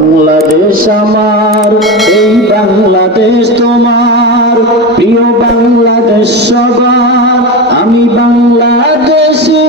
বাংলাদেশ আমার, এই বাংলাদেশ তোমার, প্রিয় বাংলাদেশ সবার। আমি বাংলাদেশী,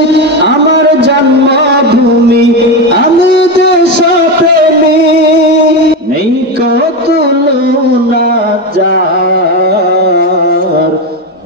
আমার জন্মভূমি, আমি দেশপ্রেমী, নেই কত তুলনা যার।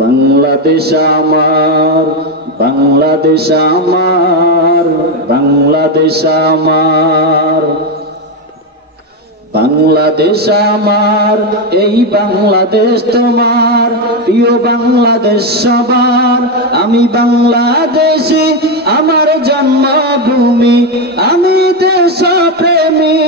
বাংলাদেশ আমার, বাংলাদেশ আমার, বাংলাদেশ আমার, বাংলাদেশ আমার, এই বাংলাদেশ তোমার, প্রিয় বাংলাদেশ সবার। আমি বাংলাদেশী, আমার জন্মভূমি, আমি দেশপ্রেমী,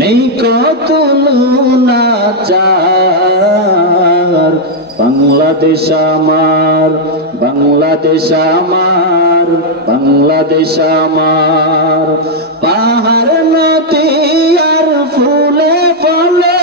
নেই কত তুলনা যার। বাংলাদেশ আমার, বাংলাদেশ আমার, বাংলাদেশ আমার। পাহাড় নদী আর ফুলে ফলে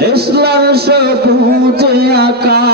দেশলার সবুজে আঁকা,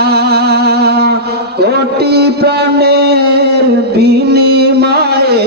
কোটি প্রাণের বিনিময়ে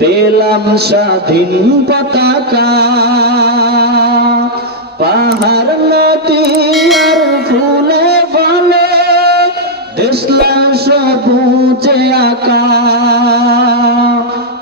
পেলাম স্বাধীন পতাকা। পাহাড় নদী আর ফুলে ফলে দেশলার সবুজে আঁকা,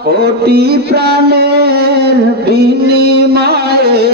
কোটি প্রাণের বিনিময়ে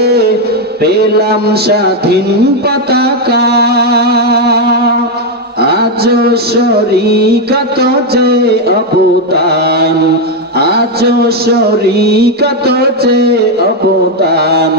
পেলাম স্বাধীন পতাকা। আজ শরীকত যে অবদান, আজ শরীকত যে অবদান,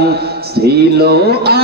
ছিল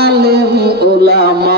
আলেম ওলামার।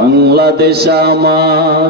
বাংলাদেশ আমার,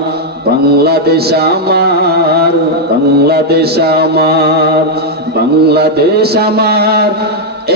বাংলাদেশ আমার, বাংলাদেশ আমার, বাংলাদেশ আমার,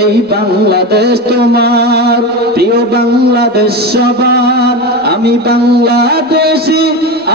এই বাংলাদেশ তোমার, প্রিয় বাংলাদেশ সবার। আমি বাংলাদেশী,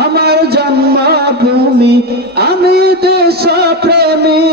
আমার জন্মভূমি, আমি দেশপ্রেমী,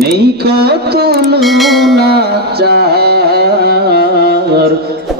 নেই কত তুলনা যার।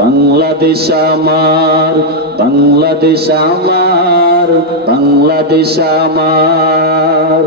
বাংলাদেশ আমার, বাংলাদেশ আমার, বাংলাদেশ আমার।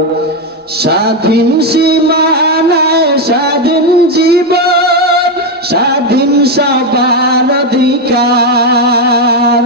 স্বাধীন সীমানায় স্বাধীন জীবন, স্বাধীন সবার অধিকার,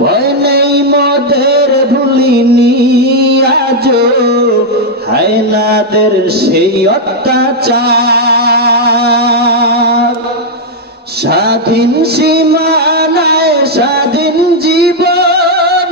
ভয় নেই মোদের ভুলিনি আজো হায়নাদের সেই অত্যাচার। স্বাধীন সীমানায় স্বাধীন জীবন,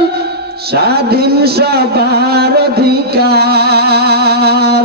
স্বাধীন সবার অধিকার,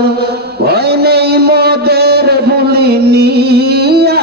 ভয় নেই মোদের ভুলিনি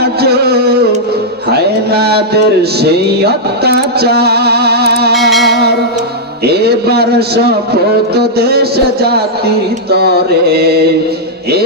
আজো হায়নাদের সেই অত্যাচার। এবার শপথ দেশ জাতির তরে,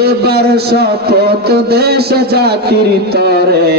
এবার শপথ দেশ জাতির তরে,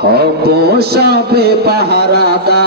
হব সবে পাহারাদার।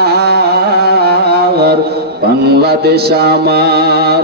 বাংলাদেশ আমার,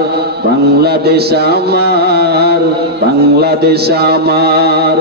বাংলাদেশ আমার, বাংলাদেশ আমার,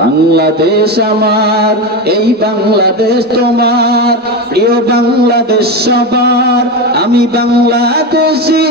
বাংলাদেশ আমার, এই বাংলাদেশ তোমার, প্রিয় বাংলাদেশ সবার। আমি বাংলাদেশী,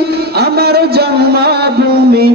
আমার জন্মভূমি,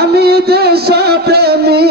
আমি দেশপ্রেমী,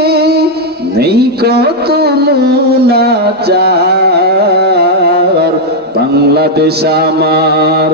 নেই কত তুলনা যার। বাংলাদেশ আমার,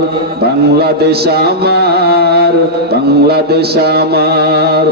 বাংলাদেশ আমার, বাংলাদেশ আমার।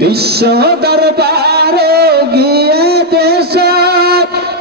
বিশ্ব দরবারে গিয়ে দেশ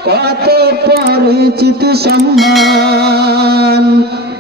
কত পরিচিতি সম্মান,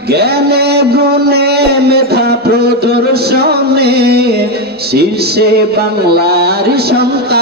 জ্ঞানে গুণে মেধা প্রদর্শনে শীর্ষে বাংলার সন্তান।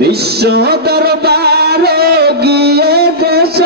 বিশ্ব দরবারে গিয়ে দেশ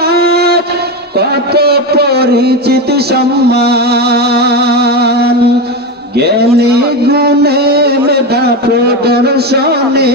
কত পরিচিতি সম্মান, জ্ঞানে গুণে মেধা প্রদর্শনে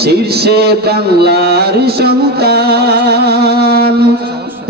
শীর্ষে বাংলার সন্তান।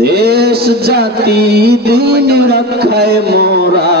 দেশ জাতি দিন রক্ষায় মোরা,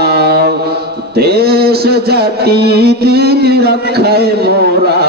দেশ জাতি দিন রক্ষায় মোরা,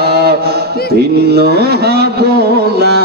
ভিন্ন হব না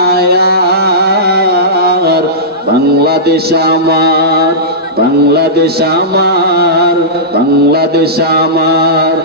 আর। বাংলাদেশ আমার, বাংলাদেশ আমার, বাংলাদেশ আমার,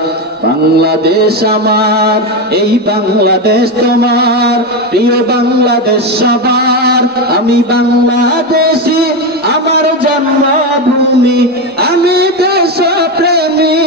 বাংলাদেশ আমার, এই বাংলাদেশ তোমার, প্রিয় বাংলাদেশ সবার। আমি বাংলাদেশী, আমার জন্মভূমি, আমি দেশপ্রেমী,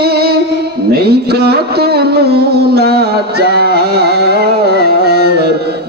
নেই কত নাচার।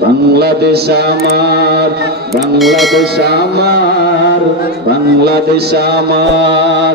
বাংলাদেশ আমার, বাংলাদেশ আমার, বাংলাদেশ আমার।